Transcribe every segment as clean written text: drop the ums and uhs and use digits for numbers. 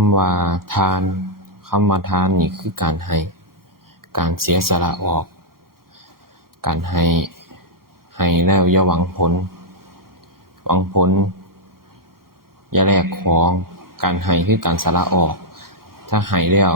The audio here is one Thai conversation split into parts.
ำว่าทานนี่คือการให้การเสียสละออกการให้แล้วอย่าหวังผลอย่าแลกของการให้คือการสละออกถ้าให้แล้ว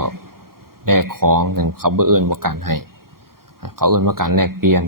แลกของนั่นเขาบ่เอิ้นว่าการให้เขาเอิ้นว่าการแลกเปลี่ยน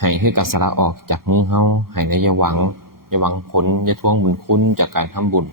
ให้คือการสละออกจากมือเฮาให้แล้วอย่าหวังผลอย่าทวงบุญคุณจากการทำบุญ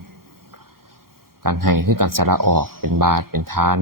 การให้คือการสละออกเป็นบาตรเป็นทาน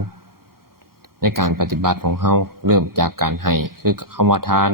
ในการปฏิบัติของเฮาเริ่มจากการให้คือคำว่าทาน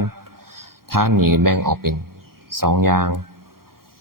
นี่แบ่งออกเป็น2อย่าง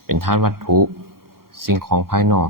เป็นทานวัตถุสิ่งของภายนอก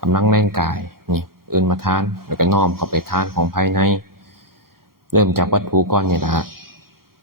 กำลังแรงกายนี่เอิ้นมาทานแล้วก็น้อมเข้าไปทานของภายในเริ่มจากวัตถุก่อนนี่ล่ะ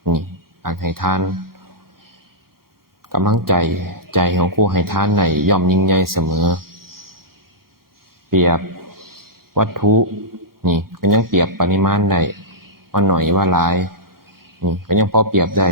นี่การให้ทานกำลังใจของผู้ให้ทานไหนย่อมยิ่งใหญ่เสมอเปรียบวัตถุนี่ก็ยังเปรียบปริมาณได้ว่าน้อยว่าหลายนี่ก็ยังพอเปรียบได้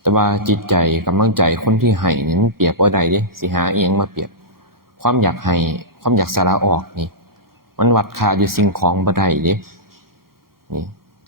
แต่ว่าจิตใจกำลังใจคนที่ให้นี่มันเปรียบบ่ได้เด้สิหาอิหยังมาเปรียบความอยากให้ความอยากสละออกนี่มันวัดค่าอยู่สิ่งของบ่ได้เด้นี่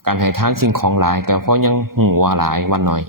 การให้ทานสิ่งของหลายก็เพราะยังฮู้ว่าหลายว่าน้อย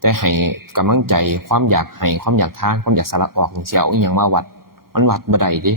แต่ให้กำลังใจความอยากให้ความอยากทานความอยากสละออกนี่สิเอาอิหยังมาวัดมันวัดบ่ได้เด้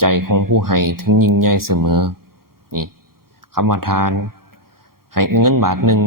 ใจของผู้ให้ถึงยิ่งใหญ่เสมอนี่คำว่าทานให้เงินบาทนึง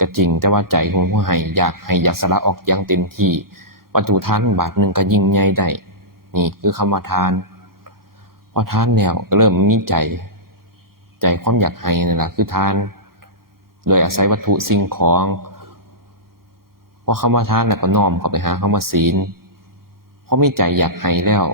ก็จริงแต่ว่าใจของผู้ให้อยากสละออกอย่างเต็มที่วัตถุทานบาทนึงก็ยิ่งใหญ่ได้นี่คือคำว่าทานพอทานแล้วก็เริ่มมีใจความอยากให้นั่นล่ะคือทานโดยอาศัยวัตถุสิ่งของพอคำว่าทานแล้วก็น้อมเข้าไปหาคำว่าศีลพอมีใจอยากให้แล้ว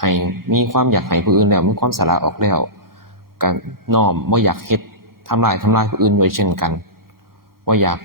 ให้มีความอยากให้ผู้อื่นแล้วมีความสละออกแล้วก็น้อมบ่อยากเฮ็ดทำลายผู้อื่นด้วยเช่นกันบ่อยาก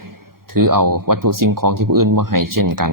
ถือเอาวัตถุสิ่งของที่ผู้อื่นบ่ให้เช่นกัน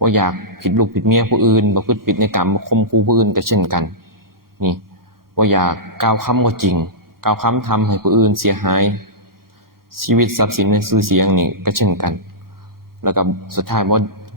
บ่อยากผิดลูกผิดเมียผู้อื่นบ่พูดผิดในกรรมบ่ข่มขู่ผู้อื่นก็เช่นกันนี่บ่อยากกล่าวคำบ่จริงกล่าวคำทำให้ผู้อื่นเสียหายชีวิตทรัพย์สินและชื่อเสียงนี่ก็เช่นกันแล้วก็สุดท้าย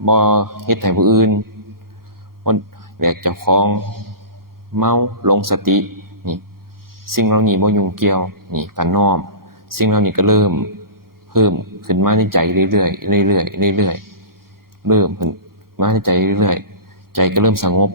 บ่เฮ็ดให้ผู้อื่นบ่แบกเจ้าของเมาหลงสตินี่สิ่งเหล่านี้บ่ยุ่งเกี่ยวนี่ก็น้อมสิ่งเหล่านี้ก็เริ่มเพิ่มขึ้นมาในใจเรื่อยๆเรื่อยๆเรื่อยๆเริ่มขึ้นมาในใจเรื่อยๆใจก็เริ่มสงบ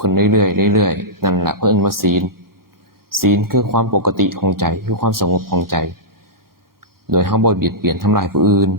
ขึ้นเรื่อยๆเรื่อยๆนั่นแหละเพิ่นว่าศีลคือความปกติของใจคือความสงบของใจโดยเฮาบ่เบียดเบียนทำลายผู้อื่น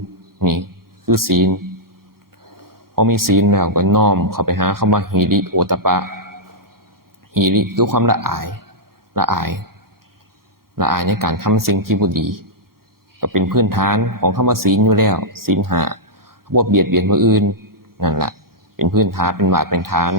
นี่คือศีลพอมีศีลแล้วก็น้อมเข้าไปหาคำว่าหิริโอตตัปปะหิริคือความละอายในการทำสิ่งที่บ่ดีก็เป็นพื้นฐานของคำว่าศีลอยู่แล้วศีล5บ่เบียดเบียนผู้อื่นนั่นแหละเป็นพื้นฐานเป็นบาตรเป็นฐาน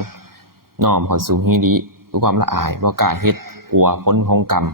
น้อมเข้าสู่หิริคือความละอายบ่กล้าเฮ็ดกลัวผลของกรรม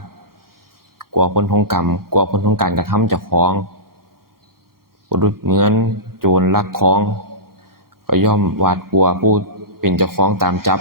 กลัวผลของการกระทำเจ้าของบุรุษเหมือนโจรลักของก็ย่อมหวาดกลัวผู้เป็นเจ้าของตามจับ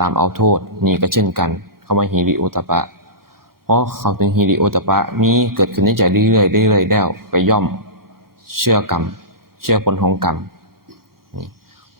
ตามเอาโทษนี่ก็เช่นกันคำว่าหิริโอตตัปปะเพราะเขาเป็นหิริโอตตัปปะมีเกิดขึ้นในใจเรื่อยๆแล้วก็ย่อมเชื่อกรรมเชื่อผลของกรรมนี่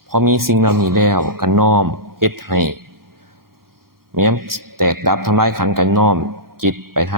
พอมีสิ่งเหล่านี้แล้วก็น้อมเฮ็ดให้แม้แตกดับทำลายขันธ์ก็น้อมจิตไปท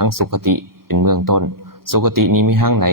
างสุคติเป็นเบื้องต้นสุคตินี้มีทางไหน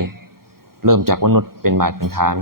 เริ่มจากมนุษย์เป็นบาตรเป็นฐาน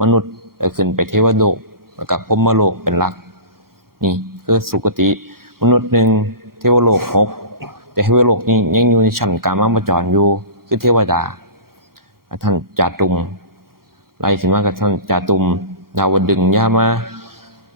มนุษย์ขึ้นไปเทวโลกแล้วก็พรหมโลกเป็นหลักนี่คือสุคติมนุษย์1เทวโลก6แต่เทวโลกนี้ยังอยู่ในชั้นกามาวจรอยู่คือเทวดาท่านจาตุมไล่ขึ้นมากับท่านจาตุมดาวดึงส์ยามา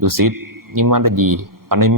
ดุสิตนิมานดีปณิ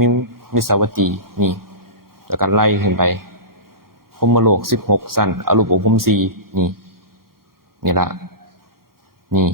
มิสาวตีนี่แล้วก็ไล่ขึ้นไปพรหมโลก16ชั้นอรูปภพ4นี่ล่ะนี่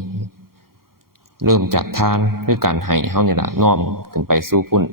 เริ่มจากทานด้วยการให้เฮานี่ล่ะน้อมขึ้นไปสู่พุ่น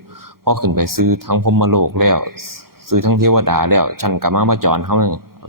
พอขึ้นไปซื้อทั้งพรหมโลกแล้วซื้อทั้งเทวดาแล้วชั้นกามาวจรเฮา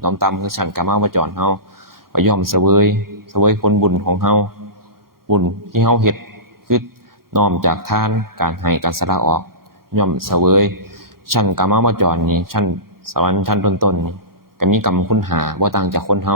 ต่ำๆคือชั้นกามาวจรเฮาก็ย่อมเสวยผลบุญของเฮาบุญที่เฮาเฮ็ดคือน้อมจากทานการให้การสละออกย่อมเสวยชั้นกามาวจรนี่ชั้นสวรรค์ชั้นต้นๆนี่ก็มีกรรมคุณ5บ่ต่างจากคนเฮา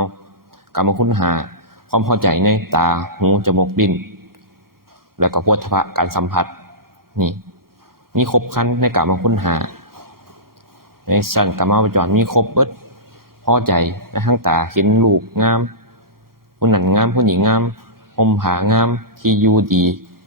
กรรมคุณ5ความพอใจในตาหูจมูกลิ้นแล้วก็โผฏฐัพพะการสัมผัส นี่มีครบครันในกามคุณหาในชั้นกามวจรมีครบเบิดพอใจในทางตาเห็นลูกงามผู้นั้นงามผู้นี้งามห่มผ้างามที่อยู่ดี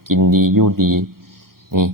กินดีอยู่ดีนี่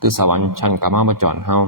คือสวรรค์ชั้นกามวจรเฮา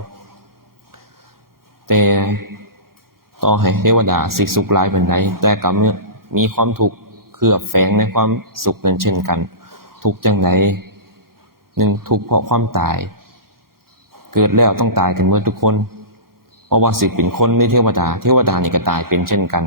แต่ต่อให้เทวดาสิสุขหลายปานใดแต่ก็มีความทุกข์เคลือบแฝงในความสุขนั้นเช่นกันทุกข์จังได1ทุกข์เพราะความตายเกิดแล้วต้องตายกันหมดทุกคนเพราะว่าสิเป็นคนหรือเทวดานี่ก็ตายเป็นเช่นกัน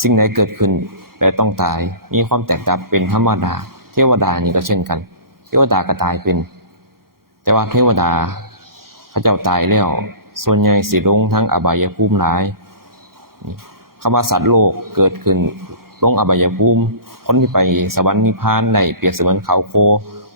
สิ่งใดเกิดขึ้นแต่ต้องตายมีความแตกดับเป็นธรรมดาเทวดานี่ก็เช่นกันเทวดาก็ตายเป็นแต่ว่าเทวดาเขาเจ้าตายแล้วส่วนใหญ่สิลงทั้งอบายภูมิหลายคำว่าสัตว์โลกเกิดขึ้นลงอบายภูมิคนที่ไปสวรรค์นิพพานได้เปรียบเสมือนเขาโค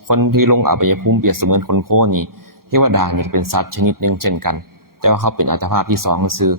คนที่ลงอบายภูมิเปรียบเสมือนคนโคนี่เทวดานี่เป็นสัตว์ชนิดหนึ่งเช่นกันแต่ว่าเขาเป็นอัตภาพที่2ก็คือ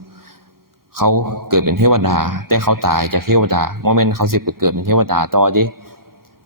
เขาเกิดเป็นเทวดาแต่เขาตายจากเทวดาโมเมนต์เขาสิไปเกิดเป็นเทวดาต่อดิ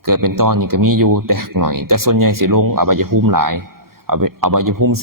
เกิดเป็นต่อนี่ก็มีอยู่แต่หน่อยแต่ส่วนใหญ่สิลงอบายภูมิหลายอบายภูมิ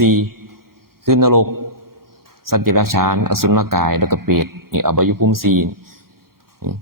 4คือนรกสัตว์เดรัจฉานอสุรกายแล้วก็เปรตนี่อบายภูมิ4นี่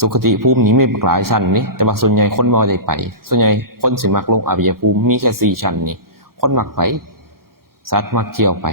สุคติภูมินี่มีหลายชั้นนี่แต่ว่าส่วนใหญ่คนบ่ได้ไปส่วนใหญ่คนสิมักลงอบายภูมิมีแค่4ชั้นนี่คนมักไปสัตว์มักเที่ยวไป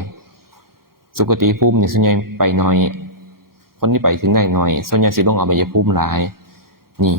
สุคติภูมินี่ส่วนใหญ่ไปน้อยคนที่ไปถึงได้น้อยส่วนใหญ่สิลงอบายภูมิหลายนี่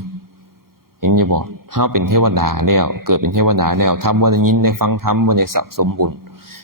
เห็นอยู่บ่เฮาเป็นเทวดาแล้วเกิดเป็นเทวดาแล้วทำบ่ได้ยินได้ฟังธรรมบ่ได้สะสมบุญ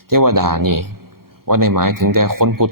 เทวดานี่ว่าได้หมายถึงแต่คนพุทธ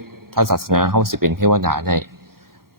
ศาสนาเฮาสิเป็นเทวดาได้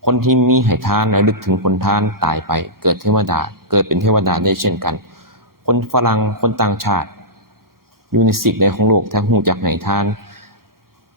คนที่มีให้ทานและลึกถึงผลทานตายไปเกิดเทวดาเกิดเป็นเทวดาได้เช่นกันคนฝรั่งคนต่างชาติอยู่ในสิ่งใดของโลกถ้าฮู้จักให้ทาน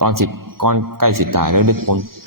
ตอนก่อนใกล้สิตายแล้วลึก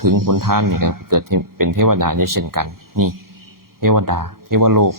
ถึงผลทานนี่ครับเกิดเป็นเทวดาได้เช่นกันนี่เทวดาเทวโลก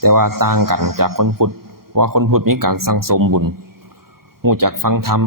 แต่ว่าต่างกันจากคนพุทธว่าคนพุทธมีการสั่งสมบุญฮู้จักฟังธรรม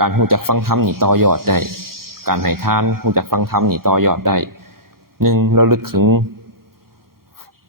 การฮู้จักฟังธรรมนี่ต่อยอดได้การให้ทานฮู้จักฟังธรรมนี่ต่อยอดได้1ระลึกถึง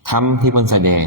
ธรรมที่เพิ่นแสดง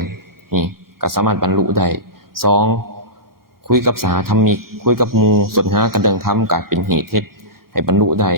นี่ก็สามารถบรรลุได้2คุยกับสหธรรมิกคุยกับหมู่สนทนากันเรื่องธรรมก็เป็นเหตุเฮ็ดให้บรรลุได้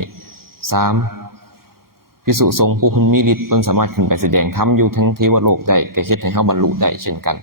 3ภิกษุสงฆ์ผู้เพิ่นมีฤทธิ์เพิ่นสามารถขึ้นไปแสดงธรรมอยู่ทั้งเทวโลกได้ก็เฮ็ดให้เฮาบรรลุได้เช่นกัน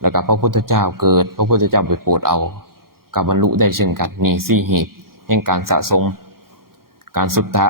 แล้วก็พระพุทธเจ้าเกิดพระพุทธเจ้าไปโปรดเอาก็บรรลุได้เช่นกันนี่4เหตุแห่งการสะสมการสุตตะ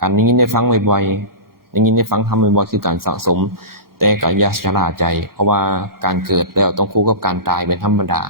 การได้ยินได้ฟังบ่อยๆได้ยินได้ฟังธรรมบ่อยๆคือการสะสมแต่ก็อย่าชราใจเพราะว่าการเกิดแล้วต้องคู่กับการตายเป็นธรรมดา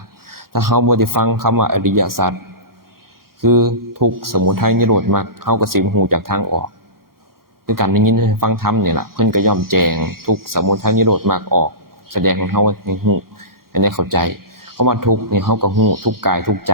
ถ้าเฮาบ่ได้ฟังคำว่าอริยสัจคือทุกข์สมุทัยนิโรธมรรคเฮาก็สิฮู้จักทางออกคือการได้ยินได้ฟังธรรมนี่ล่ะเพิ่นก็ย่อมแจงทุกข์สมุทัยนิโรธมรรคออกแสดงให้เฮาได้ฮู้ได้เข้าใจคำว่าทุกข์นี่เฮาก็ฮู้ทุกกายทุกใจ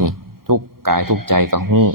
นี่ทุกกายทุกใจก็ฮู้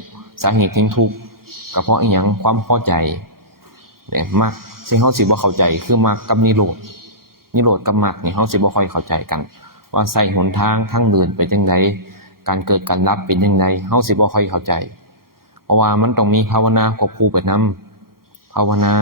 สาเหตุที่ทุกข์ก็เพราะอิหยังความพอใจเนี่ยมรรคซึ่งเฮาสิบ่เข้าใจคือมรรคกับนิโรธกับมรรคนี่เฮาสิบ่ค่อยเข้าใจกันว่าใส่หนทางทางเดินไปจังไดการเกิดการดับเป็นจังไดเฮาสิบ่ค่อยเข้าใจเพราะว่ามันต้องมีภาวนาควบคู่ไปนำภาวนา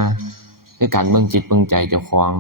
คือการเบิ่งจิตเบิ่งใจเจ้าของ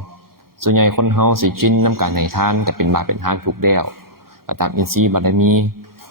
ส่วนใหญ่คนเฮาสิชินนำการให้ทานก็เป็นบาปเป็นทานถูกแล้วก็ตามอินทรีย์บารมี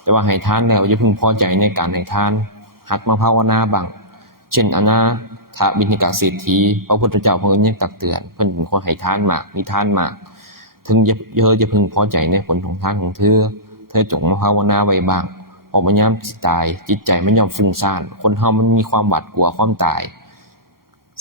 แต่ว่าให้ทานแล้วอย่าพึงพอใจในการให้ทานหัดมาภาวนาบ้างเช่นอนาถบิณฑิกเศรษฐีพระพุทธเจ้าเพิ่นยังตักเตือนเพิ่นเป็นคนให้ทานมากมีทานมากถึงอย่าพึงพอใจในผลของทานของเธอจงมาภาวนาไว้บ้างออกมายามสิตายจิตใจมันยอมฟุ้งซ่านคนเฮามันมีความหวาดกลัวความตาย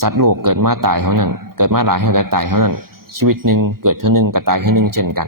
สัตว์โลกเกิดมาตายเท่านั้นเกิดมาหลายเท่าใดตายเท่านั้นชีวิตนึงเกิดเท่านึงก็ตายเท่านึงเช่นกัน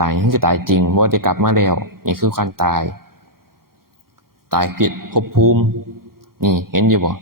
ตายคือตายจริงบ่ได้กลับมาแล้วนี่คือการตายผิดภพภูมินี่เห็นอยู่บ่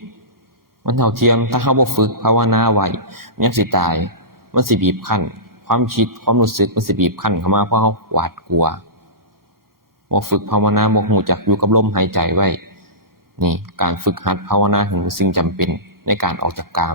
มันเท่าเทียมถ้าเฮาบ่ฝึกภาวนาไว้มันยังสิตายมันสิบีบคั้นความคิดความรู้สึกมันสิบีบคั้นเข้ามาเพราะเฮาหวาดกลัวบ่ฝึกภาวนาบ่ฮู้จักอยู่กับลมหายใจไว้นี่การฝึกหัดภาวนาถึงสิ่งจำเป็นในการออกจากกา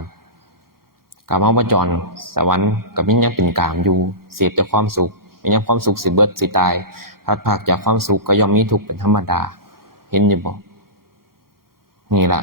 มวจรสวรรค์ก็ยังเป็นกามอยู่เสพแต่ความสุขยังความสุขสิเบิดสิตายพลัดพรากจากความสุขก็ย่อมมีทุกข์เป็นธรรมดาเห็นอยู่บ่นี่ล่ะ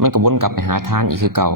มันก็วนกลับไปหาทานอีกคือเก่า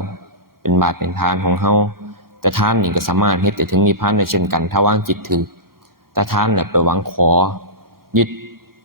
เป็นบาปเป็นทานของเฮา แต่ทานนี่ก็สามารถเฮ็ดให้ถึงนิพพานได้เช่นกันถ้าวางจิตถูกแต่ทานเนี่ยไปหวังขอยึด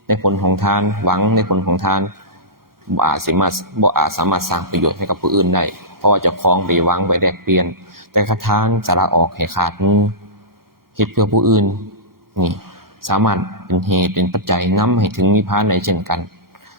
ในผลของทานหวังในผลของทานบ่อาจสามารถสร้างประโยชน์ให้กับผู้อื่นได้เพราะว่าเจ้าของไปหวังไปแลกเปลี่ยนแต่ถ้าทานจะละออกให้ขาดมือเฮ็ดเพื่อผู้อื่นนี่สามารถเป็นเหตุเป็นปัจจัยนำให้ถึงนิพพานได้เช่นกัน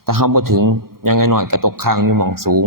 แต่เฮาบ่ถึงอย่างน้อยๆก็ตกค้างอยู่หม้องสูง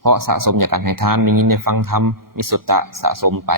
เพราะสะสมจากการให้ทานได้ยินได้ฟังธรรมมีสุตตะสะสมไป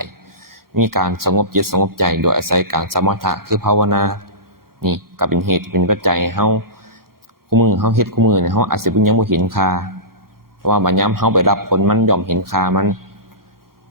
มีการสงบจิตสงบใจโดยอาศัยการสมถะคือภาวนานี่ก็เป็นเหตุเป็นปัจจัยเฮาคู่มือเฮาเฮ็ดคู่มือเนี่ยเฮาอาจสิยังบ่เห็นค่าเพราะว่าบัดยามเฮาไปรับผลมันย่อมเห็นค่ามัน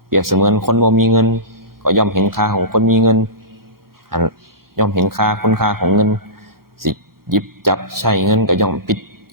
เปรียบเสมือนคนบ่มีเงินก็ย่อมเห็นค่าของคนมีเงินย่อมเห็นค่าคุณค่าของเงินสิหยิบจับใช้เงินก็ย่อม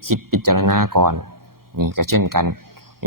คิดพิจารณาก่อนนี่ก็เช่นกัน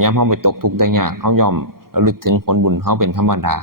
ยามเฮาไปตกทุกข์ได้ยากเฮาย่อมระลึกถึงผลบุญเฮาเป็นธรรมดา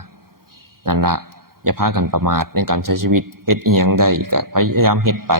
นั่นล่ะอย่าพากันประมาทในการใช้ชีวิตเฮ็ดอิหยังได้ก็พยายามเฮ็ดไป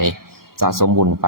สะสมบุญไป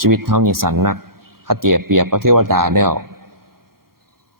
ชีวิตเฮานี่สั้นนักถ้าเปรียบพระเทวดาแล้ว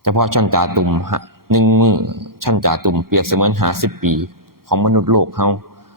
เฉพาะชั้นตาตุ่ม1มื้อชั้นตาตุ่มเปรียบเสมือน50ปีของมนุษย์โลกเฮา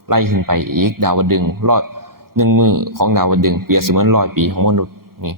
ไล่ขึ้นไปอีกดาวดึงส์1มื้อของดาวดึงส์เปรียบเสมือน100ปีของมนุษย์นี่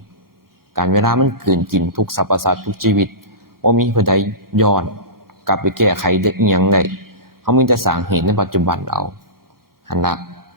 การเวลามันกลืนกินทุกสรรพสัตว์ทุกชีวิตบ่มีผู้ใดย้อนกลับไปแก้ไขได้อิหยังได้เฮามีแต่สร้างเหตุในปัจจุบันเอาหั่นล่ะ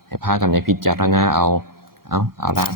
ให้พากันได้พิจารณาเอาล่ะ